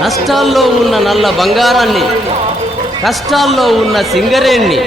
నష్టాల్లో ఉన్న నల్ల బంగారాన్ని, కష్టాల్లో ఉన్న సింగరేణ్ణి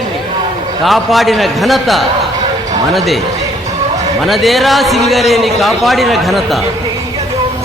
కాపాడిన ఘనత మనదే. మనదేరా సింగరేణి కాపాడిన ఘనత.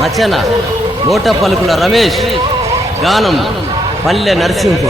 రచన మోట పలుకుల రమేష్, గానం పల్లె నరసింహ.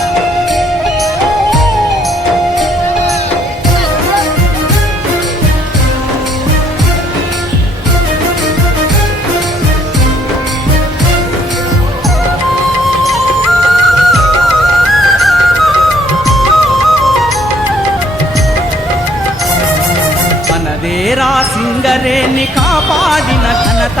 మనదేరా సింగరేణి కాపాడిన ఘనత,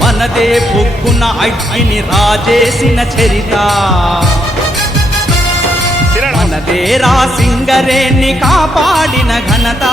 మనదే బొగ్గున అగ్గిని రాజేసిన చరిత. మనదేరా సింగరేణి కాపాడిన ఘనత,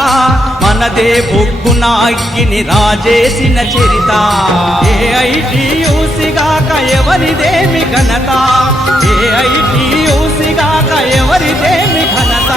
మనదే బొగ్గున అగ్గిని రాజేసిన చరిత. ఏఐటీయూసిగాక ఎవరిదేమి ఘనత, ఏఐటీయూసిగాక ఎవరిదేమి ఘనత.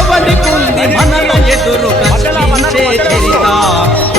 ఎవరికుంది మనల ఎదురు ప్రశ్నించే చరిత.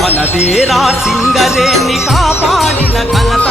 మనదేరా సింగరేణి కాపాడిన ఘనత,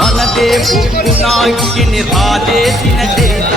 మనదే బొగ్గున అగ్గిని రాజేసిన చరిత.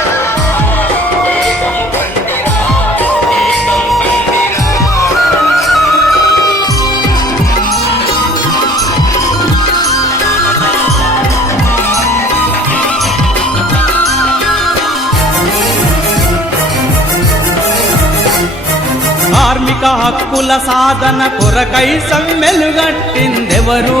కార్మిక హక్కుల సాధన కొరకై సమ్మెలుగట్టిందెవరు,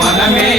మనమే.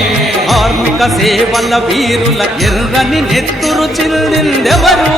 కార్మిక సేవల వీరుల ఎర్రని నెత్తురు చిల్లిందెవరు,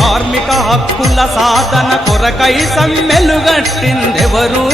కార్మిక హక్కుల సాధన కొరకై సమ్మెలుగట్టిందెవరు,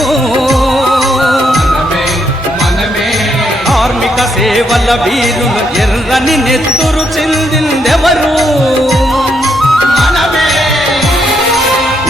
కార్మిక సేవల వీరులు ఎర్రని నెత్తురు చెందిందెవరు.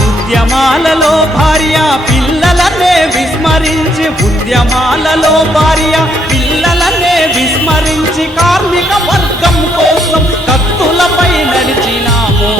ఉద్యమాలలో భార్య పిల్లలనే విస్మరించి, ఉద్యమాలలో భార్య పిల్లలనే విస్మరించి కార్మిక వర్గం కోసం కత్తులపై నడిచినాము.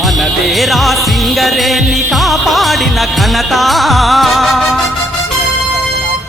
మనదేరా సింగరేణి కాపాడిన ఘనత,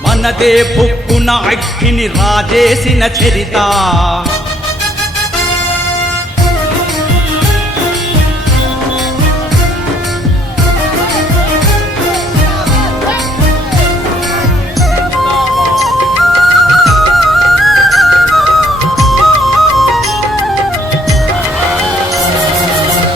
మనదే బొగ్గున అగ్గిని రాజేసిన చరిత.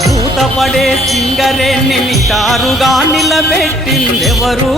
మూతపడే సింగరేణి నిటారుగా నిలబెట్టిందెవరు,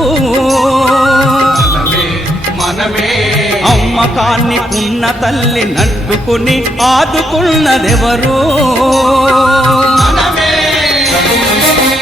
అమ్మకాన్ని కున్న తల్లి నడ్డుకుని ఆదుకున్నదెవరు,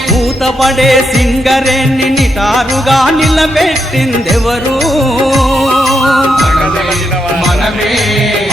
మూతపడే సింగరేణి నిటారుగా నిలబెట్టిందెవరు,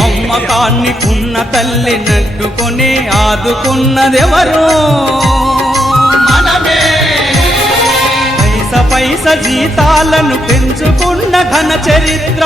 అమ్మకాన్ని కున్న తల్లి నడ్డుకుని ఆదుకున్నదెవరు. పైస జీతాలను పెంచుకున్న ఘన చరిత్ర,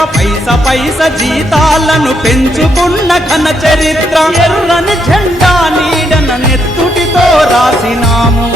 పైస జీతాలను పెంచుకున్న ఘన చరిత్ర. ఎర్రని జెండా నీడన నెత్తుటితో రాసినాము.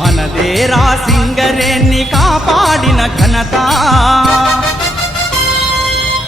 మనదేరా సింగరేణి కాపాడిన ఘనత,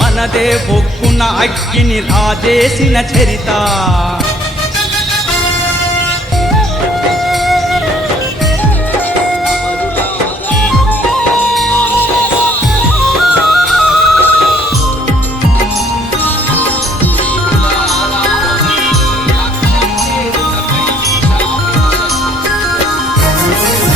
మనదే బొగ్గున అగ్గిని రాజేసిన చరిత.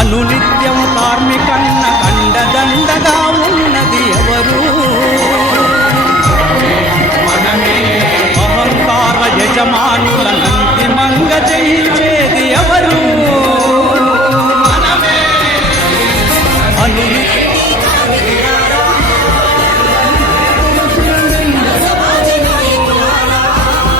అనునిత్యం కార్మికన్న కండదండగా ఉన్నది ఎవరు,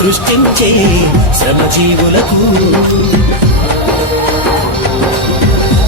సృష్టించే శ్రమజీవులకు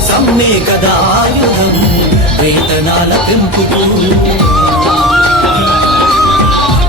సమ్మె కదా ఆయుధం వేతనాల పెంపుకు.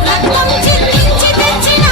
రక్తం చిందించి తెచ్చిన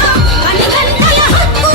పనిగంటల హక్కు,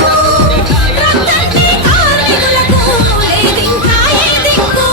రక్తాన్ని కార్మికులకు లేదింకా ఏ దిక్కు.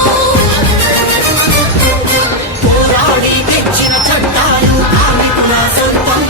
పోరాడి తెచ్చిన చట్టాలు కార్మికుల సొంతం,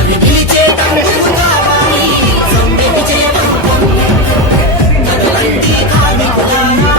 అది పిలిచేటందుకు కావాలి సమ్మె విజయవంతం. కదలండి కార్మికులారా,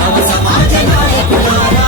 నవ సమాజ నాయకులారా.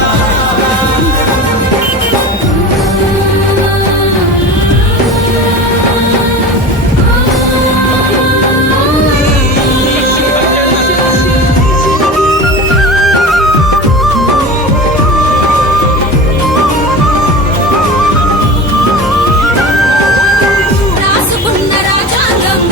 రాసుకున్న రాజ్యాంగం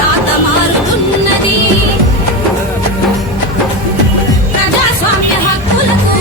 రాత మారుతున్నది, ప్రజాస్వామ్య హక్కులకు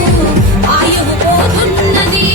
ఆయువు పోతున్నది.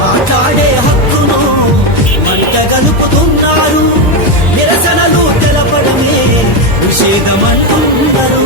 మాట్లాడే హక్కును మంట గలుపుతున్నారు, నిరసనలు తెలపడమే నిషేధమంటున్నారు.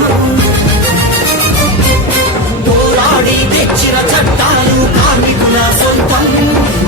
పోరాడి తెచ్చిన చట్టాలు కార్మికుల సొంతం,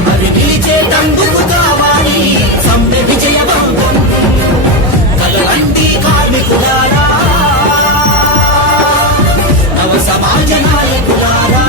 మరి పిలిచేటందుకు కావాలి సమ్మె విజయవంతం. కదలండి కార్మికులారా, నవ సమాజ నాయకులారా.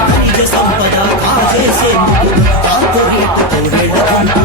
ఖనిజ సంపద కాజేసేందుకు కార్పొరేట్తో వెళ్ళకుంటూ,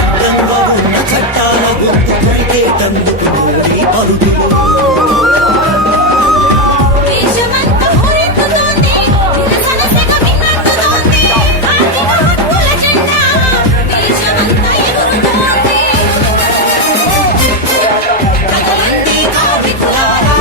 అడ్డంగా ఉన్న చట్టాల గుర్తు కొరికేటందుకు మోడీ పరుదులు. దేశమంతా హోరెత్తుతోంది, నిరసన సెగ మిన్నెత్తుతోంది, కార్మిక హక్కుల జెండా దేశమంతా ఎగురుతోంది. కదలండి కార్మికులారా,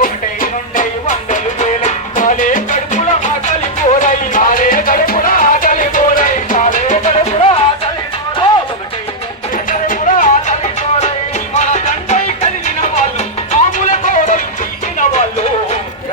ఒకటై నుండై వందలు వేలై కాలే కడుపుల ఆకలి కోరై కాలే కడుపుల ఆకలి కోరై కాలే కడుపుల ఆకలి కోరై ఒకటై నుండై కడుపుల ఆకలి కోరై మన దండై కలిగిన వాళ్ళు మామూల కోరలు తీసిన వాళ్ళు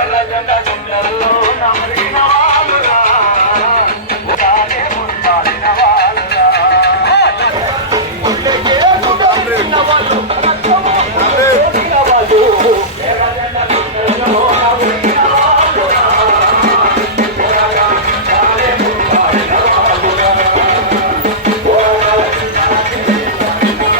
ఎర్ర జెండ గుండెల్లో నమరిన వాళ్ళురా కాలే ముందాలిన వాళ్ళురా ఒళ్ళకే గుండెన్న వాళ్ళు రక్తము ఓడిన వాళ్ళు ఎర్ర జెండ గుండెల్లో నమరిన వాళ్ళురా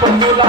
పొద్దున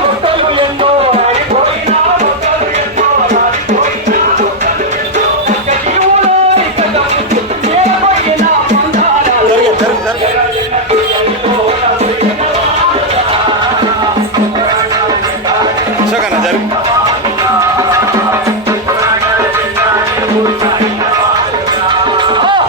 మొక్కలు ఎన్నో ఆడిపోయినా మొక్కలు ఎన్నో ఆడిపోయినా మొక్కలు ఎన్నో ఇక జీవులో ఇక గమ్ము ఏమైనా పొందాలి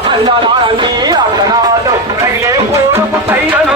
అన్నారాన్ని అర్థనాలు రగిలే కోరుకు తైరలు